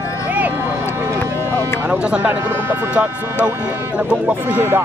anaujaza ndani kule kumtafuta Daudi, inagongwa free header.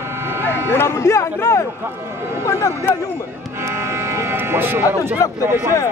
Unarudia Andre. Kwenda rudia nyuma. Washoga anacheza kutegeshea.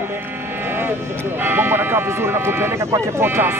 Bombo anakaa vizuri na kupeleka kwake Potas.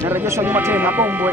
Anarejeshwa nyuma tena Bombwe.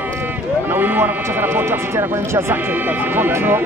Anauinua na kucheza na Potas tena kwenye njia zake. Control.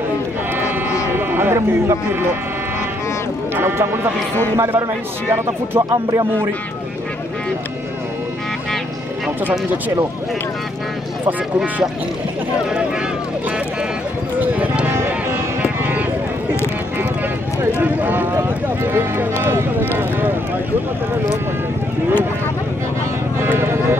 Andre Munga Pirlo. Anautanguliza vizuri, Mali bado anaishi, anatafutwa Amri Amuri. Anacheza nje Chelo. Fasi kurusha.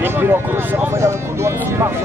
Ni mpira wa kurusha kwa faida ya Wekundu wa Msimbazi.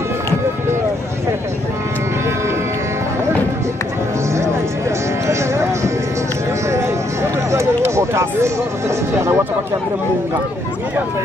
Potas anawata kwa Andre Munga.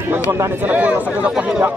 Mwanzo ndani tena kwa anasogeza kwa hida.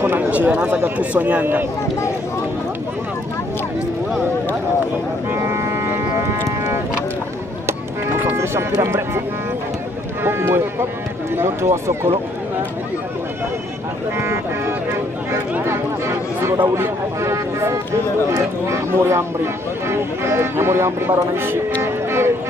Kuna nje anaanza Gatuso Nyanga. Anasafirisha mpira mrefu. Bombwe Doto Asokolo. Zuro Daudi. Amuri Amri. Amuri Amri bado anaishi.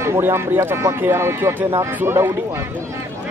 Amuri Amri acha kwake, anawekewa tena Zuro Daudi.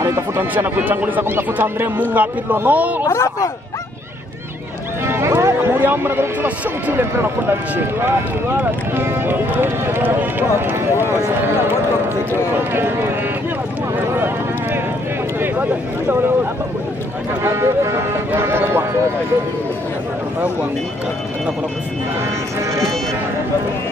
Anaitafuta njia na kuitanguliza kumtafuta Andre Munga Pirlo. No! Amuri Amri anataka shuti ile mpira unakwenda nje.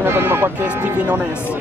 Unataka kwake Steven Ones.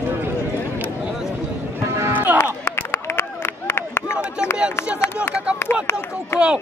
Anatembea njia za nyoka, kafuata huko.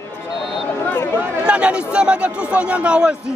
Nani alisema Gatuso Nyanga hawezi?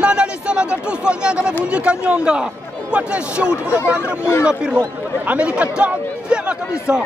Nani alisema Gatuso Nyanga amevunjika nyonga? What a shoot kutoka kwa Andre Munga Pirlo. Amelikataa vyema kabisa.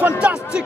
Fantastic.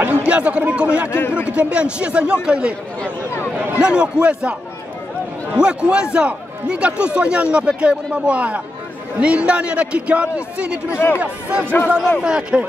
Aliujaza kwa mikono yake mpira ukitembea njia za nyoka ile. Nani wa kuweza? Wewe kuweza ni Gatuso Wanyanga pekee mwenye mambo haya. Ni ndani ya dakika 90 tumeshuhudia save za namna yake.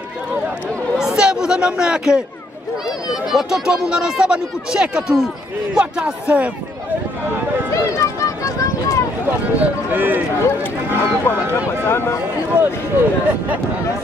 Save za namna yake. Watoto wa Muungano Saba ni kucheka tu. What a save.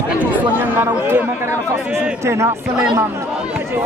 Gatuso Wanyanga anautema katika nafasi nzuri tena. Suleiman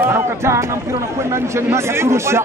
anaukataa na mpira unakwenda nje, ni mali ya kurusha.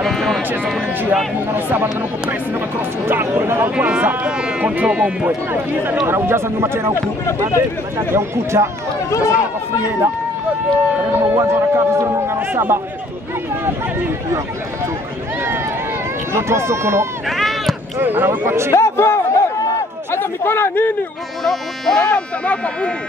Anacheza kwenye njia, Muungano Saba anakuwa press na cross tatu kwa kwanza. Control Ombwe. Anaujaza nyuma tena huku ya ukuta. Sasa kwa free header. Katika uwanja wanakaa vizuri Muungano Saba. Ndoto Sokolo. Anawekwa chini. Hata mikono nini? Unaomba msamaha kwa Mungu.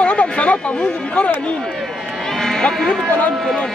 Unaomba msamaha kwa Mungu, mikono ya nini? Na kurudi kwa nani mkononi?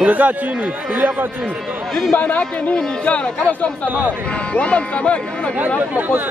Ungekaa chini, tulia kwa chini. Hivi maana yake nini ishara? Kama sio msamaha. Unaomba msamaha kuna vile hapo makosa.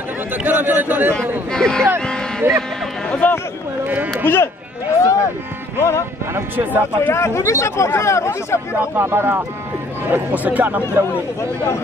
Sasa, kuje. Unaona? Anamcheza hapa kitu. Rudisha hapa bara. Kukosekana mpira ule.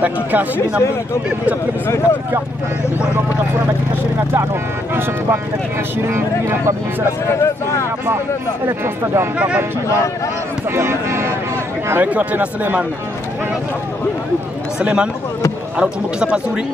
Dakika 22 kupita pili dakika. Ndio kutafuta dakika 25. Kisha tubaki dakika 20 nyingine kwa biashara hapa Electro Stadium Baba Juma. Anawekewa tena Suleiman anautumbukiza pazuri.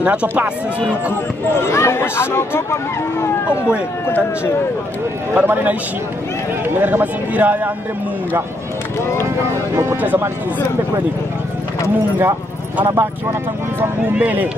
Inaachwa pasi nzuri huku. Ombwe kwenda nje. Barabara inaishi. Ni katika mazingira ya Andre Munga. Mpoteza mali kuzembe kweli. Munga anabaki, wanatanguliza mguu mbele.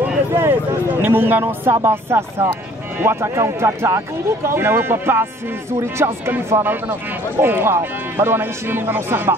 Ni Muungano Saba sasa. Wata counter attack. Inawekwa pasi nzuri, Charles Khalifa anaweka na wow. Bado wanaishi ni Muungano Saba.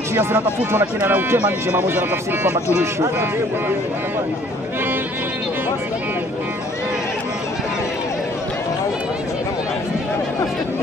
Njia zinatafutwa lakini anautema nje, maamuzi anatafsiri kwamba turushi.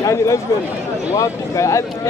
Yani lazima wapi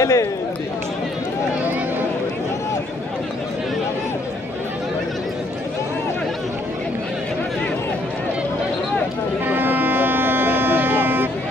ele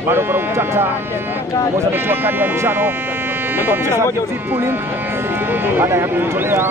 bado kuna utata. Mmoja ametoa kadi ya njano kwa mchezaji Vipuling baada ya kutolea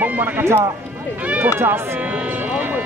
Bomba anakataa. Potas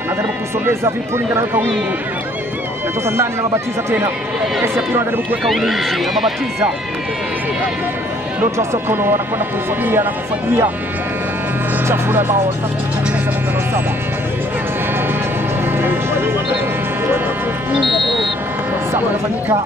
anajaribu kusogeza Vipuling, anaweka wingu. Na sasa ndani na Babatiza tena. Esi ya pili anajaribu kuweka ulinzi na Babatiza. Ndoto Sokolo anakwenda kufagia na kufagia. Chafula bao na kutengeneza Muungano Saba. Saba inafanyika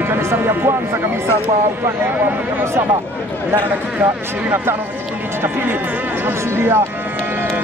ikiwa ni sabu ya kwanza kabisa kwa upande wa Muungano Saba. Ndani ya dakika 25 kipindi cha pili tunamshuhudia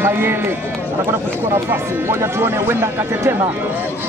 Mayele anakwenda kuchukua nafasi. Ngoja tuone huenda akatetema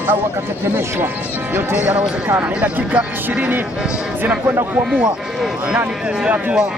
au akatetemeshwa. Yote yanawezekana. Ni dakika 20 zinakwenda kuamua nani kuingia hatua.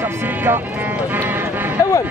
Tafsirika. Ewan.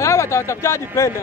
Hawa tatafuta defender.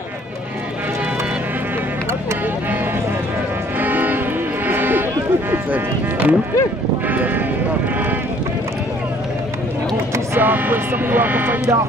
Tisa kuhesabiwa kwa faida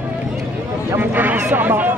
ya Muungano Saba.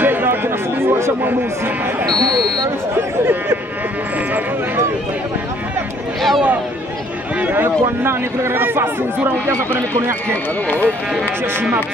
Kenda kinasubiriwa cha mwamuzi. Kwa nani kule katika nafasi nzuri anajaza kwenye mikono yake. Cheshi Mati.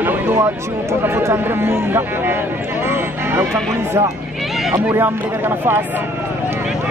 Anaondoa juu kutafuta Andre Munga. Anautanguliza Amuri Amri katika nafasi.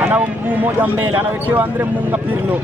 Anao mguu mmoja mbele, anawekewa Andre Munga Pirlo.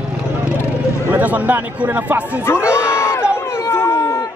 Unajazwa ndani kule, nafasi nzuri. Daudi Zulu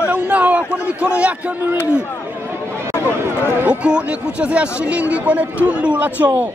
ameunawa kwa mikono yake miwili. Huku ni kuchezea shilingi kwenye tundu la choo.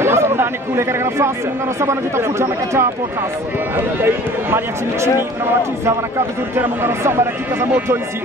Unajazwa ndani kule katika nafasi, Muungano Saba anajitafuta, amekataa Potas. Mali ya chini chini, wanawatiza, wanakaa vizuri tena Muungano Saba, dakika za moto hizi.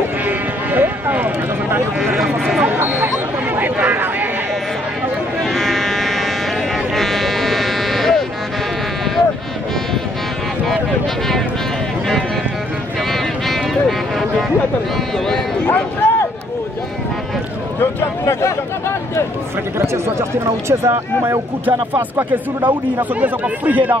Friki kinachezwa, Justin anaucheza nyuma ya ukuta, nafasi kwake Zulu Daudi, inasogezwa kwa free header.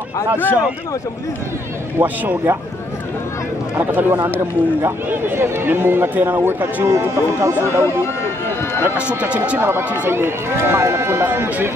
Washoga anakataliwa na Andre Munga. Ni Munga tena anaweka juu kutafuta Zulu Daudi. Anaweka shuti chini chini, anabatiza ile mara inakwenda nje.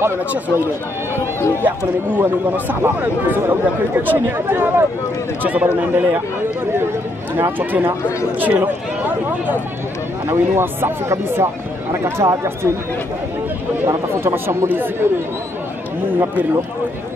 Bado anachezwa ile. Yako na miguu ya Muungano Saba. Zulu Daudi yuko chini. Mchezo bado unaendelea. Inaachwa tena Chelo. Anawinua safi kabisa, anakataa Justin. Anatafuta mashambulizi. Munga Pirlo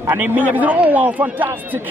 animinya vizuri. Wow, fantastic.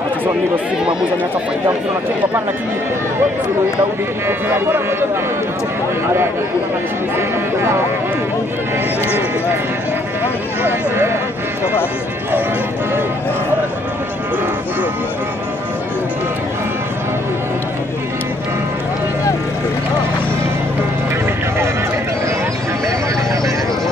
Anachezwa ndilo siku, maamuzi ameacha faida, mpira unatengwa pale, lakini Zulu Daudi yuko tayari.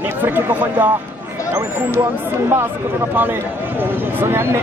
Ni free kick kwa faida ya wekundu wa Msimbazi kutoka pale zoni ya 4.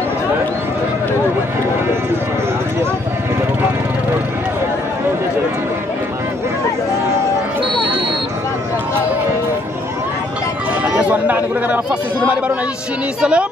Anajazwa ndani kule katika nafasi nzuri, mali bado naishi, ni Salema.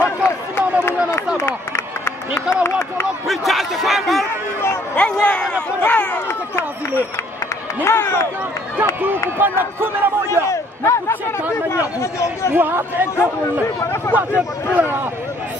Wakasimama Muungano Saba. Ni kama watu waliokuja kazi ile. Ni tatu kupanda 11 na kucheka na nyavu. What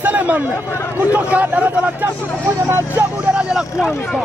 Seleman kutoka daraja la 3 kufanya maajabu daraja la kwanza.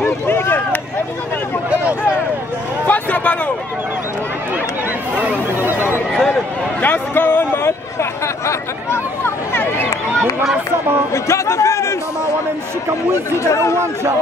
Passa balo. Just go on, man. Muungano Saba kama wamemshika mwizi katika uwanja,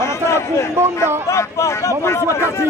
wanataka kumbonda mwamuzi wa kati,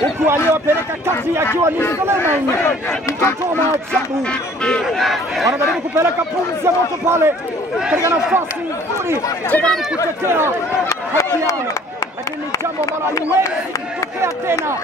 huku aliyowapeleka kati akiwa ni Suleiman, mtoto wa maajabu. Wanajaribu kupeleka pumzi ya moto pale katika nafasi nzuri kujaribu kutetea haki yao, lakini ni jambo ambalo haliwezi kutokea tena.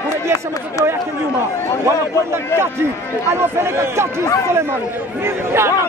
Kurejesha matokeo yake nyuma, wanakwenda kati, aliwapeleka kati Suleiman.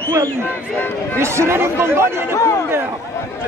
Kweli 20 mgongoni yenye kuongea,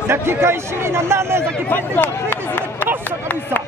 dakika 28 za kipindi cha pili zimetosha kabisa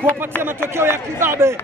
kuwapatia matokeo ya kibabe.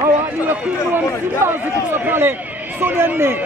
Hawa ni wekundu wa Msimbazi kutoka pale zoni ya 4,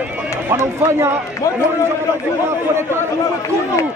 wanaufanya uwanja wa Bajuma kuonekana wekundu.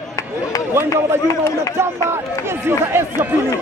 Uwanja wa Bajuma unatamba jezi za S ya pili.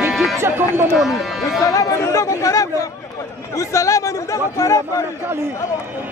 Ni kicheko mdomoni. Usalama ni mdogo kwa refa. Usalama ni mdogo kwa refa.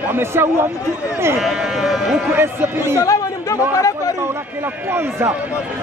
Wameshaua mtu 4 huku S ya pili. Usalama ni mdogo kwa refa. Bao lake la kwanza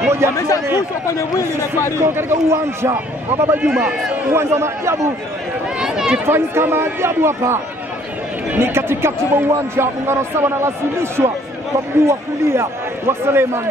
moja ameshakushwa kwenye mwili na Faridi katika uwanja wa Baba Juma, uwanja wa maajabu. Kifanyika maajabu hapa ni katikati mwa uwanja. Muungano Saba analazimishwa kwa mguu wa kulia wa Suleiman.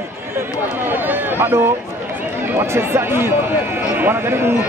Bado wachezaji wanajaribu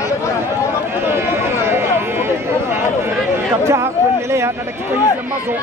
kataa kuendelea na dakika hizi ambazo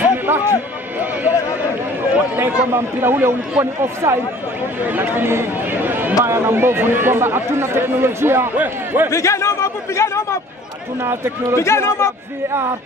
zimebaki, wakidai kwamba mpira ule ulikuwa ni offside, lakini mbaya na mbovu ni kwamba hatuna teknolojia. Hatuna teknolojia ya VAR.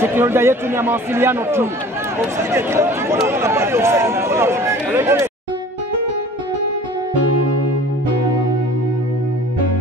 Teknolojia yetu ni ya mawasiliano tu.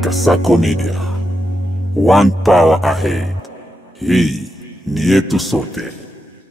Kasako Media, one power ahead. Hii ni yetu sote.